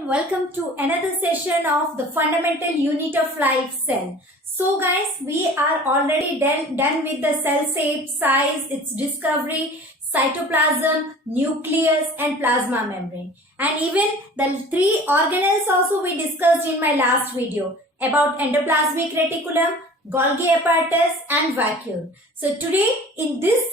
and welcome to another session of the fundamental unit of life, cell. So guys, we are already done with the cell shape, size, its discovery, cytoplasm, nucleus and plasma membrane. And even the three organelles also we discussed in my last video about endoplasmic reticulum, Golgi apparatus and vacuole. So today in this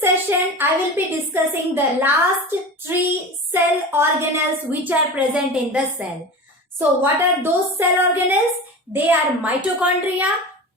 session I will be discussing the last three cell organelles which are present in the cell. So what are those cell organelles? They are mitochondria,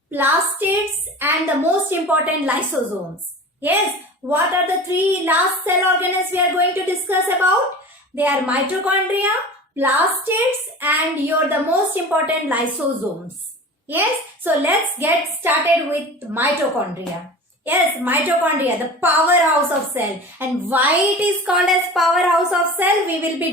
plastids and the most important lysosomes. Yes, what are the three last cell organelles we are going to discuss about? They are mitochondria, plastids and the most important lysosomes. Yes, so let's get started with mitochondria. Yes, mitochondria, the powerhouse of cell. And why it is called as powerhouse of cell, we will be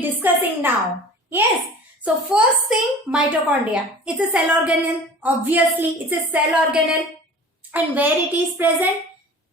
discussing now. Yes, so first thing, mitochondria. It's a cell organelle. Obviously, it's a cell organelle. And where it is present?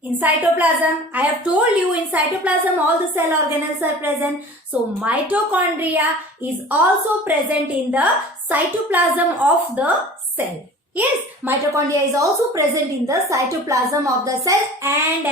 In cytoplasm. I have told you in cytoplasm all the cell organelles are present. So mitochondria is also present in the cytoplasm of the cell. Yes, mitochondria is also present in the cytoplasm of the cell and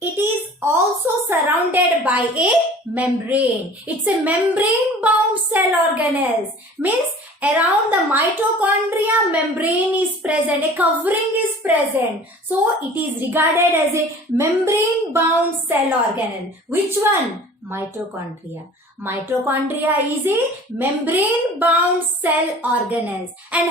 it is also surrounded by a membrane. It's a membrane bound cell organelles. Means around the mitochondria membrane is present, a covering is present. So it is regarded as a membrane bound cell organelle. Which one? Mitochondria. Mitochondria is a membrane bound cell organelles. And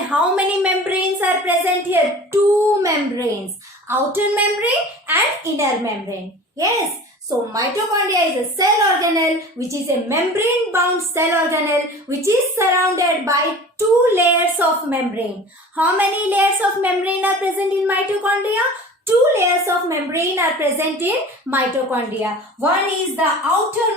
how many membranes are present here? Two membranes. Outer membrane and inner membrane. Yes. So mitochondria is a cell organelle which is a membrane bound cell organelle which is surrounded by two layers of membrane. How many layers of membrane are present in mitochondria? Two layers of membrane are present in mitochondria. One is the outer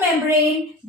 membrane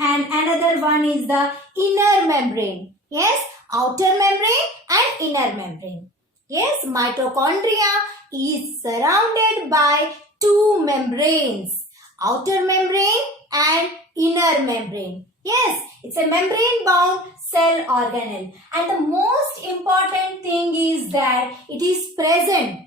and another one is the inner membrane. Yes, outer membrane and inner membrane. Yes, mitochondria is surrounded by two membranes, outer membrane and inner membrane. Yes, it's a membrane bound cell organelle. And the most important thing is that it is present.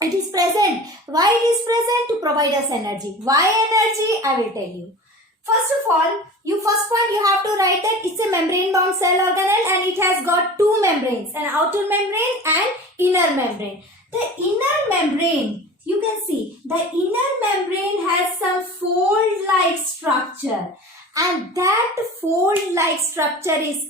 It is present. Why it is present? To provide us energy. Why energy? I will tell you. First of all, first point you have to write that it's a membrane bound cell organelle and it has got two membranes, an outer membrane and inner membrane. The inner membrane, you can see the inner membrane has some fold-like structure and that fold-like structure is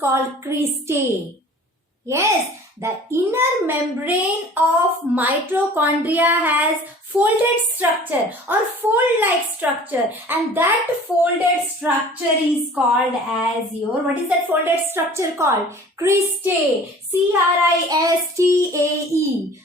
called cristae. Yes, the inner membrane of mitochondria has folded structure or fold-like structure and that folded structure is called as what is that folded structure called? Cristae. C-R-I-S-T-A-E.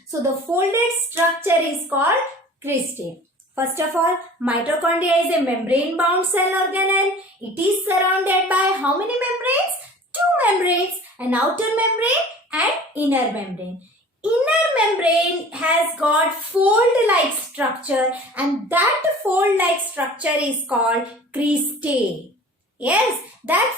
So the folded structure is called cristae. First of all, mitochondria is a membrane bound cell organelle. It is surrounded by how many membranes? Two membranes, an outer membrane and inner membrane. Inner membrane has got fold-like structure and that fold-like structure is called cristae. Yes, that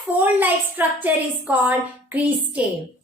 fold-like structure is called cristae.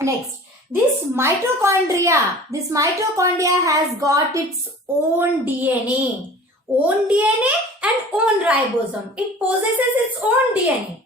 Next, this mitochondria has got its own DNA. Own DNA and own ribosome. It possesses its own DNA.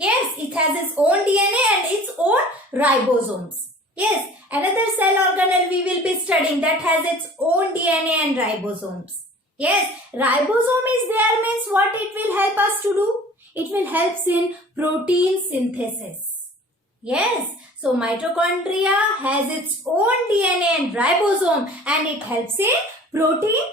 Yes, it has its own DNA and its own ribosomes. Yes, another cell organelle we will be studying that has its own DNA and ribosomes. Yes, ribosome is there means what it will help us to do? It will help in protein synthesis. Yes, so mitochondria has its own DNA and ribosome and it helps in protein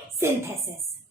synthesis.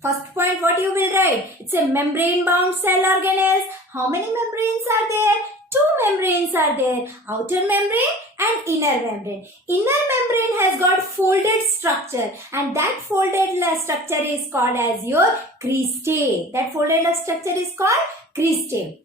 First point, what you will write? It's a membrane bound cell organelles. How many membranes are there? Two membranes are there. Outer membrane and inner membrane. Inner membrane has got folded structure and that folded structure is called as your cristae. That folded structure is called cristae.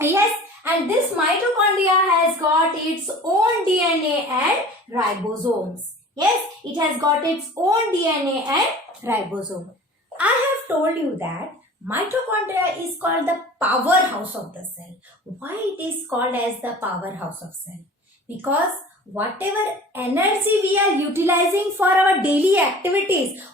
Yes, and this mitochondria has got its own DNA and ribosomes. Yes, it has got its own DNA and ribosome. I have told you that Mitochondria is called the powerhouse of the cell. Why it is called as the powerhouse of cell? Because whatever energy we are utilizing for our daily activities,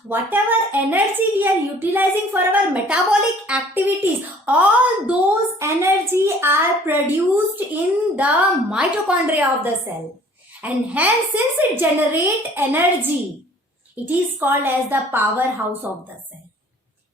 whatever energy we are utilizing for our metabolic activities, all those energy are produced in the mitochondria of the cell. And hence, since it generates energy, it is called as the powerhouse of the cell.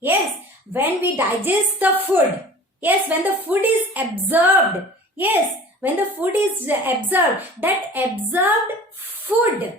Yes, when we digest the food, yes, when the food is absorbed, yes, when the food is absorbed, that absorbed food,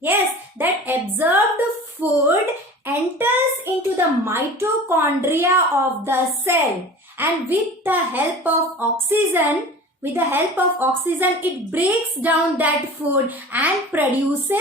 yes, that absorbed food enters into the mitochondria of the cell, and with the help of oxygen, it breaks down that food and produces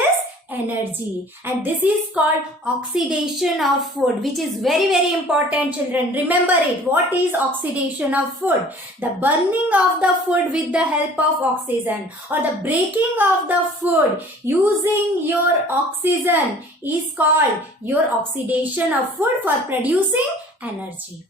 energy, and this is called oxidation of food, which is very, very important, children. Remember it. What is oxidation of food? The burning of the food with the help of oxygen, or the breaking of the food using your oxygen is called your oxidation of food for producing energy.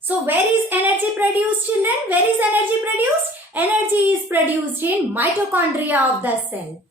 So where is energy produced, children? Where is energy produced? Energy is produced in mitochondria of the cell.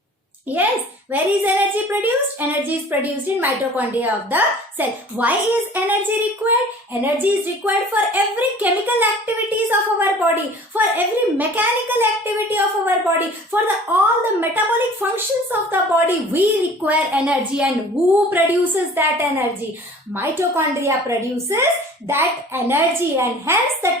Yes, where is energy produced? Energy is produced in mitochondria of the cell. Why is energy required? Energy is required for every chemical activities of our body, for every mechanical activity of our body, for all the metabolic functions of the body. We require energy, and who produces that energy? Mitochondria produces that energy, and hence that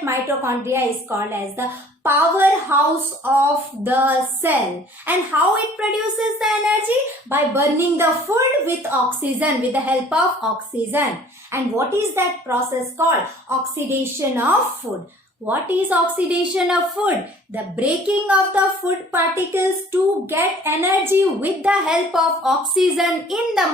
mitochondria is called as the powerhouse of the cell. And how it produces the energy? By burning the food with oxygen, with the help of oxygen. And what is that process called? Oxidation of food. What is oxidation of food? The breaking of the food particles to get energy with the help of oxygen in the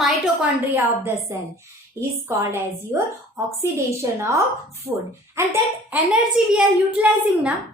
mitochondria of the cell is called as your oxidation of food. And that energy we are utilizing now,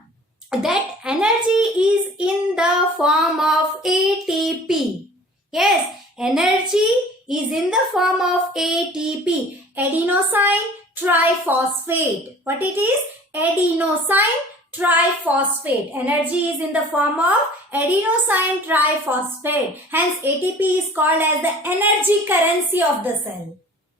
that energy is in the form of ATP. Yes, energy is in the form of ATP, adenosine triphosphate. What it is? Adenosine triphosphate. Energy is in the form of adenosine triphosphate. Hence, ATP is called as the energy currency of the cell.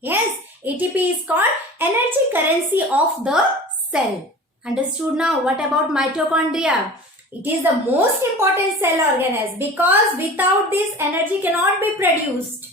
Yes, ATP is called energy currency of the cell. Understood now? What about mitochondria? It is the most important cell organelle, because without this energy cannot be produced.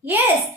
Yes.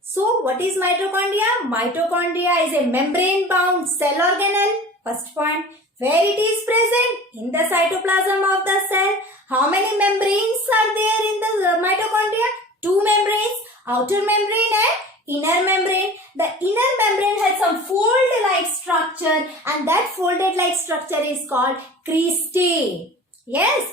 So what is mitochondria? Mitochondria is a membrane bound cell organelle. First point. Where it is present? In the cytoplasm of the cell. How many membranes are there in the mitochondria? Two membranes. Outer membrane and inner membrane. The inner membrane has some fold-like structure, and that folded-like structure is called cristae. Yes,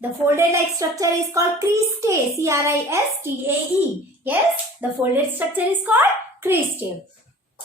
the folded-like structure is called cristae. C-R-I-S-T-A-E. Yes, the folded structure is called cristae.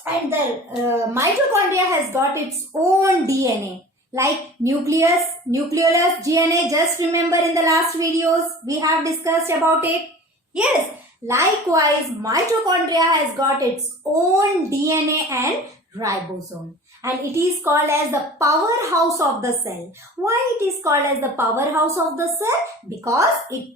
And the mitochondria has got its own DNA. Like nucleus, nucleolus, DNA. Just remember in the last videos we have discussed about it. Yes. Likewise, mitochondria has got its own DNA and ribosome, and it is called as the powerhouse of the cell. Why it is called as the powerhouse of the cell? Because it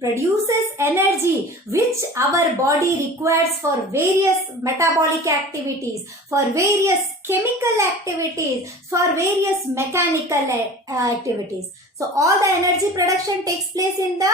produces energy which our body requires for various metabolic activities, for various chemical activities, for various mechanical activities. So all the energy production takes place in the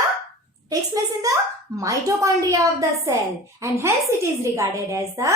mitochondria of the cell, and hence it is regarded as the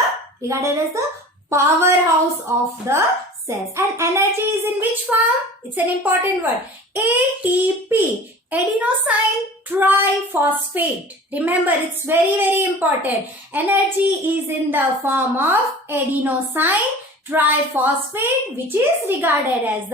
powerhouse of the cells. And energy is in which form? It's an important word. ATP, adenosine triphosphate. Remember, it's very, very important. Energy is in the form of adenosine triphosphate, which is regarded as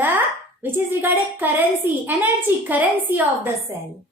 currency, energy currency of the cell.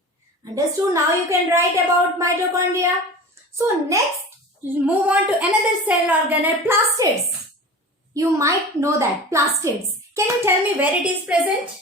Understood? Now you can write about mitochondria. So next, move on to another cell organelle, plastids. You might know that, plastids. Can you tell me where it is present?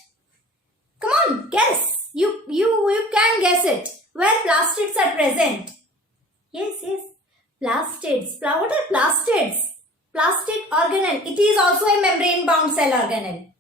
Come on, guess. You can guess it. Where plastids are present? Yes. Plastids. What are plastids? plastid organelle. It is also a membrane-bound cell organelle.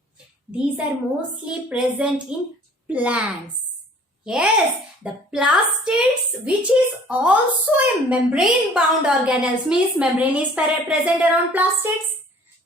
These are mostly present in plants. Yes, the plastids, which is also a membrane-bound organelles, means membrane is present around plastids.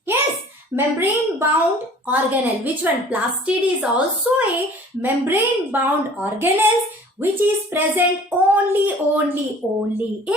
Yes, membrane-bound organelle. Which one? Plastid is also a membrane-bound organelle, which is present only in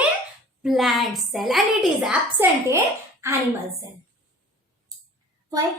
plant cell, and it is absent in animal cell. Why?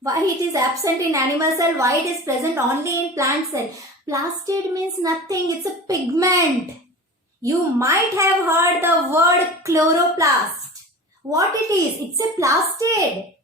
Why it is absent in animal cell? Why it is present only in plant cell? Plastid means nothing. It's a pigment. You might have heard the word chloroplast. What it is? It's a plastid.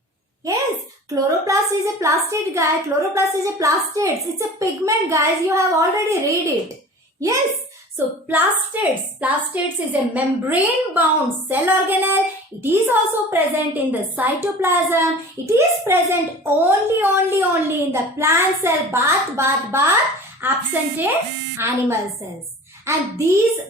Yes, chloroplast is a plastid, guy. Chloroplast is a plastids. It's a pigment, guys. You have already read it. Yes. So plastids is a membrane-bound cell organelle. It is also present in the cytoplasm. It is present only in the plant cell, but absent in animal cells. And these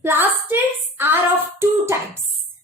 plastids are of two types.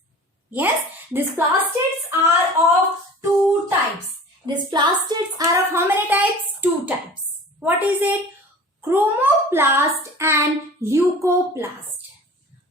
Yes, these plastids are of two types. These plastids are of how many types? Two types. What is it? Chromoplast and leucoplast.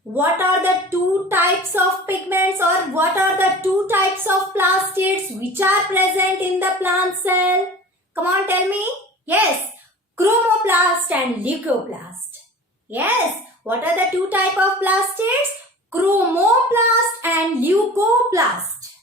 What are the two types of pigments, or what are the two types of plastids which are present in the plant cell? Come on, tell me. Yes, chromoplast and leucoplast. Yes, what are the two types of plastids? Chromoplast and leucoplast.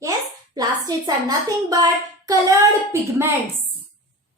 Yes, plastids are nothing but colored pigments.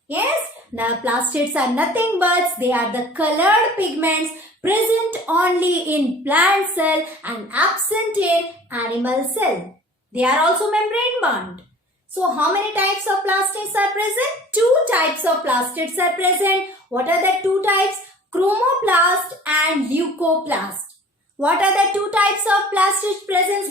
Yes, now plastids are nothing but they are the colored pigments present only in plant cell and absent in animal cell. They are also membrane bound. So how many types of plastids are present? Two types of plastids are present. What are the two types? Chromoplast and leucoplast. What are the two types of plastids present,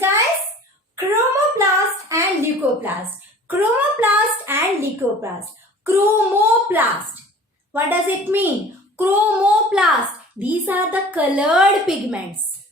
guys? Chromoplast and leucoplast. Chromoplast and leucoplast. Chromoplast. What does it mean? Chromoplast. These are the colored pigments.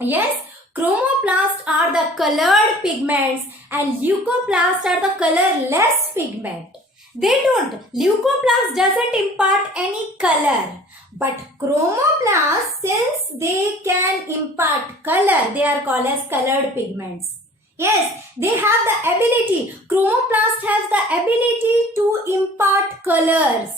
Yes, chromoplast are the colored pigments and leucoplast are the colorless pigment. Leucoplast doesn't impart any color. But chromoplast, since they can impart color, they are called as colored pigments. Yes, they have the ability. Chromoplast has the ability to impart colors.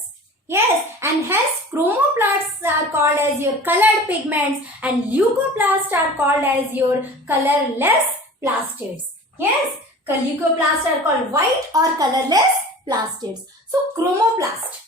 Yes, and hence chromoplasts are called as your colored pigments and leucoplasts are called as your colorless plastids. Yes, leucoplasts are called white or colorless plastids. So chromoplast.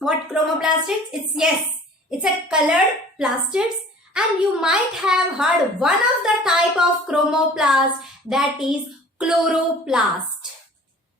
What chromoplast is? It's a colored plastids. And you might have heard one of the type of chromoplast, that is chloroplast.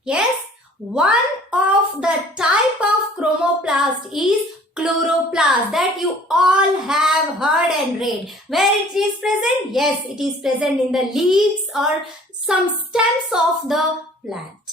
Yes, one of the type of chromoplast is chloroplast that you all have heard and read. Where it is present? Yes, it is present in the leaves or some stems of the plant.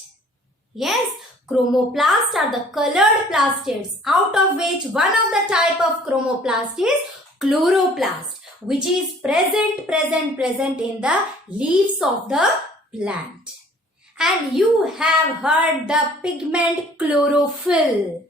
Yes, chromoplasts are the colored plastids, out of which one of the type of chromoplast is chloroplast, which is present in the leaves of the plant. And you have heard the pigment chlorophyll.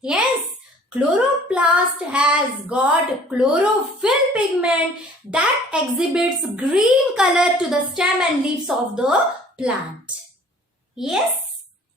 Yes, chloroplast has got chlorophyll pigment that exhibits green color to the stem and leaves of the plant. Yes,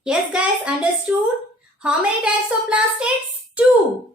guys, understood? How many types of plastids? Two.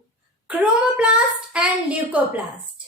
Chromoplast and leucoplast.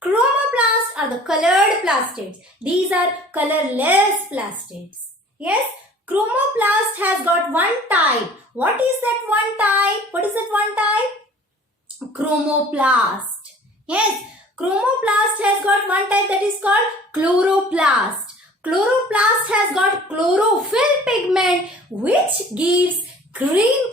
Chromoplast are the colored plastids. These are colorless plastids. Yes, chromoplast has got one type. What is that one type? What is that one type? Chromoplast. Yes, chromoplast has got one type, that is called chloroplast. Chloroplast has got chlorophyll pigment which gives green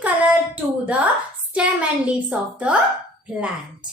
color to the stem and leaves of the plant.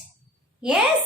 Yes,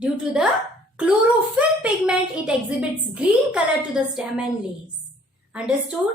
due to the chlorophyll pigment, it exhibits green color to the stem and leaves. Understood?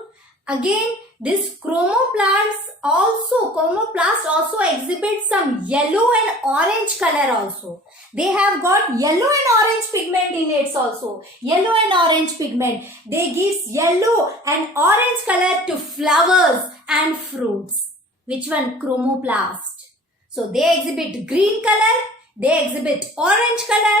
Again, this chromoplast also exhibits some yellow and orange color also. They have got yellow and orange pigment in it also. Yellow and orange pigment. They gives yellow and orange color to flowers and fruits. Which one? Chromoplast. So they exhibit green color, they exhibit orange color,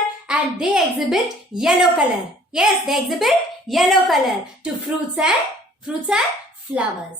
and they exhibit yellow color. Yes, they exhibit yellow color to fruits and flowers.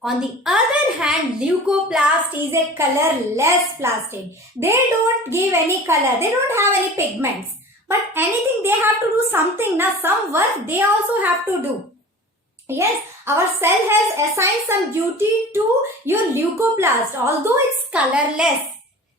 On the other hand, leucoplast is a colorless plastid. They don't give any color. They don't have any pigments. But anything they have to do something. Now some work they also have to do. Yes, our cell has assigned some duty to your leucoplast. Although it's colorless.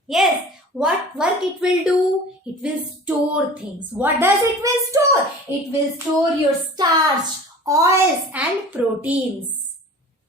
Yes, what work it will do? It will store things. What does it will store? It will store your starch, oils and proteins.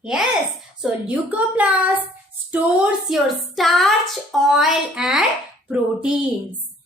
Yes, so leucoplast stores your starch, oil and proteins.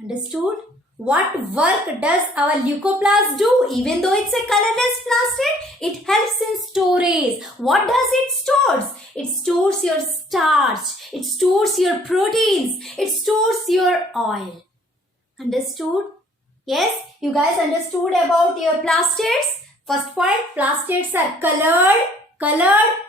Understood? What work does our leucoplast do? Even though it's a colorless plastid, it helps in storage. What does it stores? It stores your starch. It stores your proteins. It stores your oil. Understood? Yes, you guys understood about your plastids? First point, plastids are colored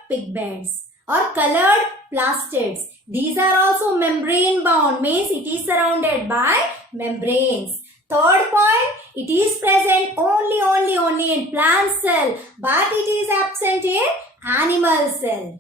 pigments or colored plastids. These are also membrane bound, means it is surrounded by membranes. Third point, it is present only in plant cell, but it is absent in animal cell.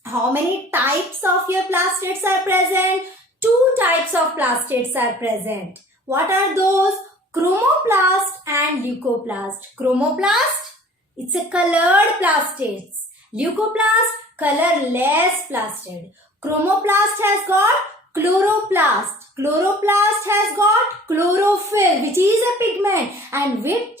How many types of your plastids are present? 2 types of plastids are present. What are those? Chromoplast and leucoplast. Chromoplast, it's a colored plastids. Leucoplast, colorless plastid. Chromoplast has got chloroplast. Chloroplast has got chlorophyll, which is a pigment and which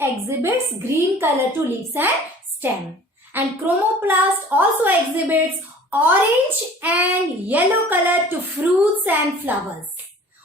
exhibits green color to leaves and stem. And chromoplast also exhibits orange and yellow color to fruits and flowers.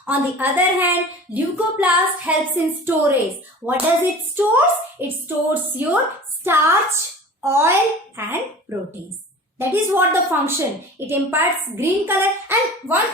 On the other hand, leucoplast helps in storage. What does it stores? It stores your starch, oil and proteins. That is what the function. It imparts green color, and one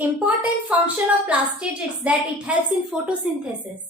important function of plastid is that it helps in photosynthesis.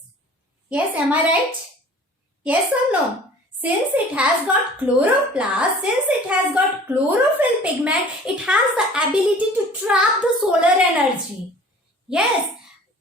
Yes, am I right? Yes or no? Since it has got chloroplast, since it has got chlorophyll pigment, it has the ability to trap the solar energy. Yes,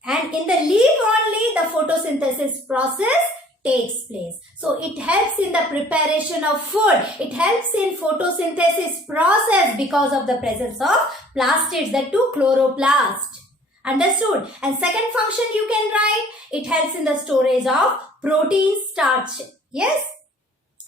and in the leaf only the photosynthesis process takes place. So it helps in the preparation of food. It helps in photosynthesis process because of the presence of plastids, the 2 chloroplast. Understood? And second function you can write, it helps in the storage of protein, starch, yes,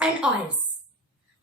and oils.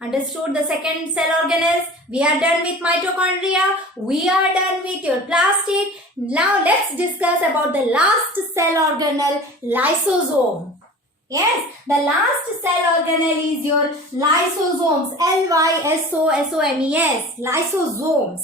Understood the second cell organelles? We are done with mitochondria. We are done with your plastid. Now let's discuss about the last cell organelle, lysosome. Yes, the last cell organelle is your lysosomes. Lysosomes. Lysosomes.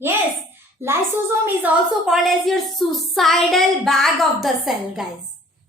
Yes, lysosome is also called as your suicidal bag of the cell, guys.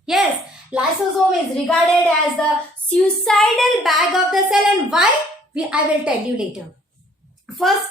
Yes, lysosome is regarded as the suicidal bag of the cell, and why? I will tell you later. First,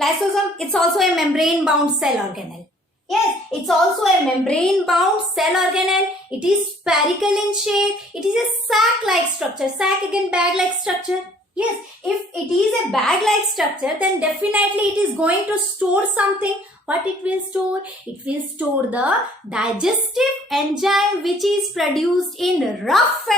lysosome, it's also a membrane bound cell organelle. Yes, it's also a membrane bound cell organelle. It is spherical in shape. It is a sac-like structure. Sac again, bag-like structure. Yes, if it is a bag-like structure, then definitely it is going to store something. What it will store? It will store the digestive enzyme which is produced in rough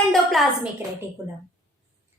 endoplasmic reticulum.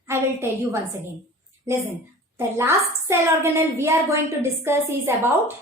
I will tell you once again. Listen, the last cell organelle we are going to discuss is about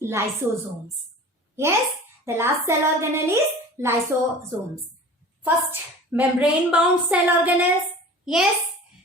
lysosomes. Yes, the last cell organelle is lysosomes. First, membrane bound cell organelles. Yes.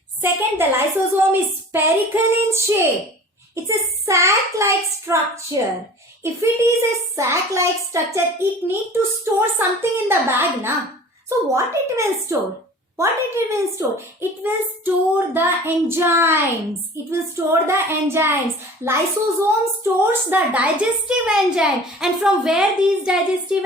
Second, the lysosome is spherical in shape. It's a sac-like structure. If it is a sac-like structure, it needs to store something in the bag, na? So what it will store? What it will store? It will store the enzymes. It will store the enzymes. Lysosome stores the digestive enzyme. And from where these digestive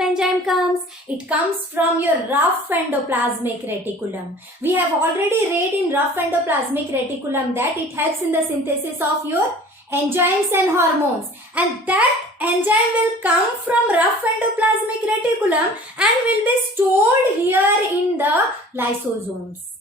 enzyme comes? It comes from your rough endoplasmic reticulum. We have already read in rough endoplasmic reticulum that it helps in the synthesis of your enzymes and hormones, and that enzyme will come from rough endoplasmic reticulum and will be stored here in the lysosomes.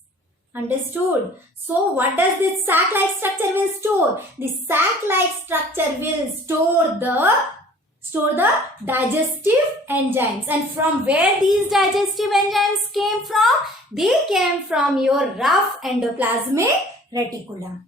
Understood? So what does this sac-like structure will store? The sac-like structure will store the digestive enzymes. And from where these digestive enzymes came from? They came from your rough endoplasmic reticulum.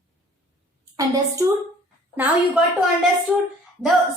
Understood? Now you got to understood.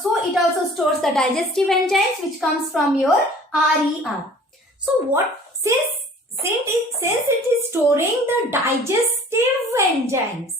So it also stores the digestive enzymes which comes from your RER. So what since it is storing the digestive enzymes.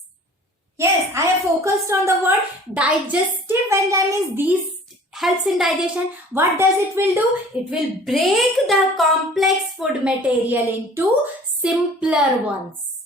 Yes, I have focused on the word digestive enzyme is these helps in digestion. What does it will do? It will break the complex food material into simpler ones.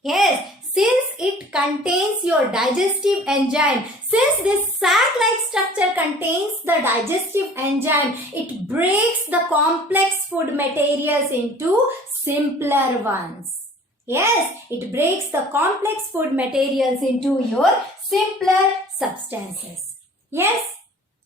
Yes, since it contains your digestive enzyme, since this sac-like structure contains the digestive enzyme, it breaks the complex food materials into simpler ones. Yes, it breaks the complex food materials into your simpler substances. Yes,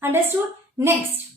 understood? Next,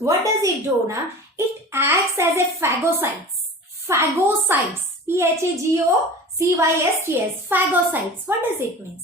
what does it do now? It acts as a phagocytes. Phagocytes. P-H-A-G-O-C-Y-S-T-S. Phagocytes. What does it mean?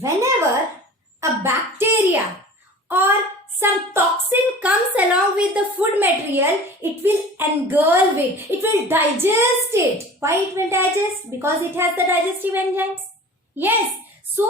Whenever a bacteria or some toxin comes along with the food material, it will engulf it. It will digest it. Why it will digest? Because it has the digestive enzymes. Yes. So,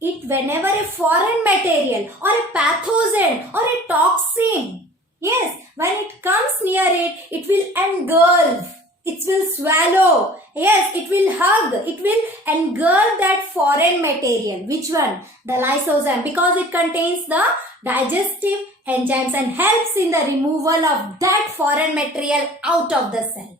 whenever a foreign material or a pathogen or a toxin, yes, when it comes near it, it will engulf. It will swallow. Yes, it will hug. It will engulf that foreign material. Which one? The lysosome. Because it contains the digestive enzymes and helps in the removal of that foreign material out of the cell.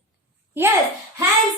Yes, hence,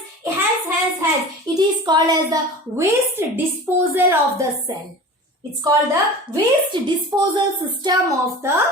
it is called as the waste disposal of the cell. It's called the waste disposal system of the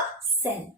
cell.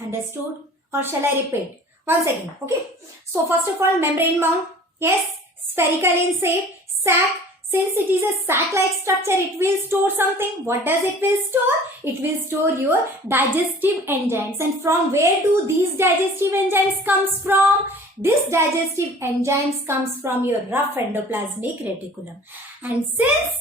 Understood? Or shall I repeat? Once again, okay. So first of all, membrane bound. Yes, spherical in shape. Sac. Since it is a sac-like structure, it will store something. What does it will store? It will store your digestive enzymes. And from where do these digestive enzymes comes from? This digestive enzymes comes from your rough endoplasmic reticulum. And since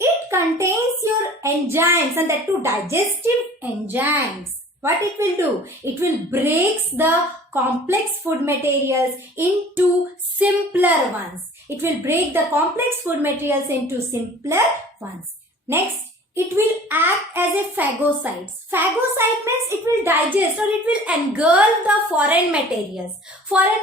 it contains your enzymes and that too digestive enzymes, what it will do? It will breaks the complex food materials into simpler ones. It will break the complex food materials into simpler ones. Next, it will act as a phagocyte. Phagocyte means it will digest or it will engulf the foreign materials. Foreign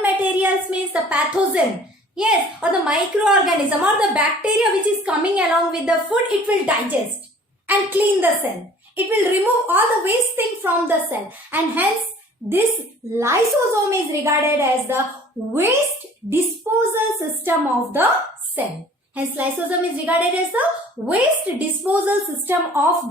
materials means the pathogen. Yes, or the microorganism or the bacteria which is coming along with the food, it will digest and clean the cell. It will remove all the waste thing from the cell, and hence this lysosome is regarded as the waste disposal system of the cell. Hence lysosome is regarded as the waste disposal system of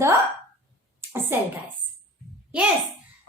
the cell, guys. Yes.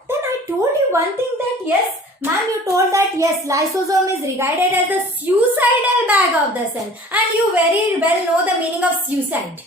Then I told you one thing that yes, ma'am, you told that yes, lysosome is regarded as the suicidal bag of the cell, and you very well know the meaning of suicide.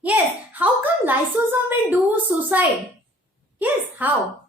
Yes, how come lysosome will do suicide? Yes, how?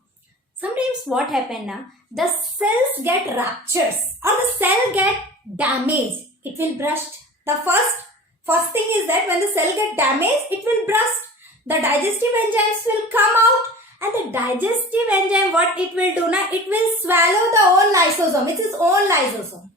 Sometimes what happen now? The cells get ruptures or the cell get damaged. It will burst. The first thing is that when the cell get damaged, it will burst. The digestive enzymes will come out, and the digestive enzyme, what it will do now? It will swallow the whole lysosome. It's its own lysosome.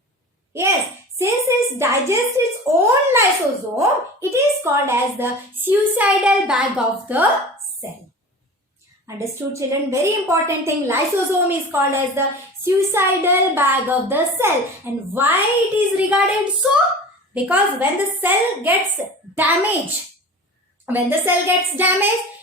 Yes, since it digests its own lysosome, it is called as the suicidal bag of the cell. Understood, children? Very important thing. Lysosome is called as the suicidal bag of the cell. And why it is regarded so? Because when the cell gets damaged,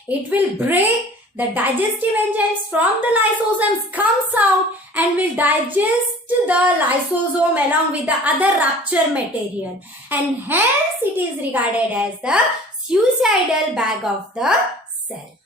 it will break. The digestive enzymes from the lysosomes comes out and will digest the lysosome along with the other rupture material. And hence it is regarded as the suicidal bag of the cell.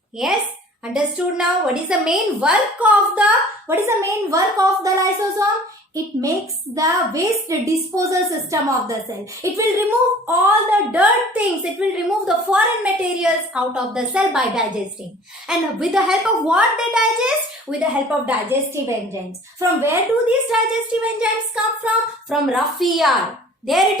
Yes? Understood now? What is the main work of the lysosome? It makes the waste disposal system of the cell. It will remove all the dirt things. It will remove the foreign materials out of the cell by digesting. And with the help of what they digest? With the help of digestive enzymes. From where do these digestive enzymes come from? From rough ER. There it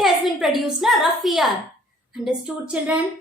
has been produced, na? Rough ER. Understood, children?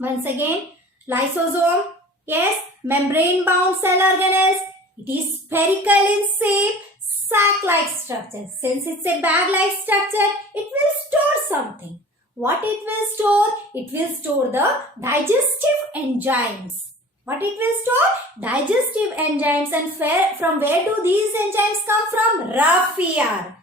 Once again, lysosome. Yes, membrane-bound cell organelles. It is spherical in shape, sac-like structure. Since it's a bag-like structure, it will store something. What it will store? It will store the digestive enzymes. What it will store? Digestive enzymes. And from where do these enzymes come from? Rough ER.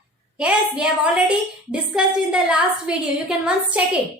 Yes, we have already discussed in the last video. You can once check it.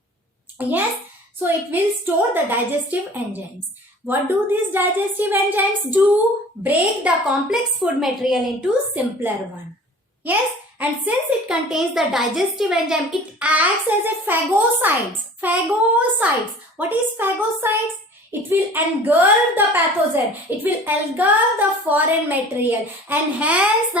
Yes, so it will store the digestive enzymes. What do these digestive enzymes do? Break the complex food material into simpler one. Yes, and since it contains the digestive enzyme, it acts as a phagocytes. Phagocytes. What is phagocytes? It will engulf the pathogen. It will engulf the foreign material, and hence the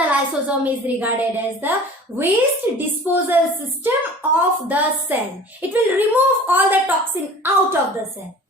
lysosome is regarded as the waste disposal system of the cell. It will remove all the toxin out of the cell.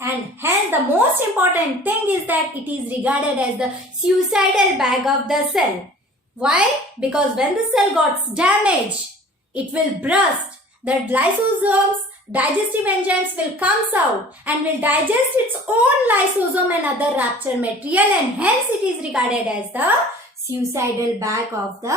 And hence the most important thing is that it is regarded as the suicidal bag of the cell. Why? Because when the cell got damaged, it will burst. The lysosomes, digestive enzymes will come out and will digest its own lysosome and other rupture material, and hence it is regarded as the suicidal bag of the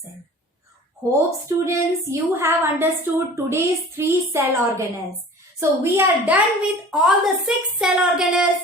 cell. Hope students you have understood today's 3 cell organelles. So we are done with all the 6 cell organelles,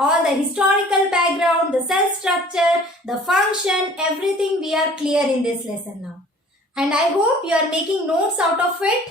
all the historical background, the cell structure, the function, everything we are clear in this lesson now. And I hope you are making notes out of it.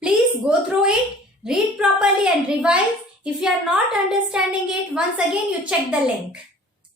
Please go through it, read properly and revise. If you are not understanding it, once again you check the link.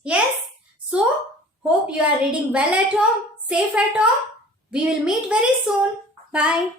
Yes? So, hope you are reading well at home, safe at home. We will meet very soon. Bye.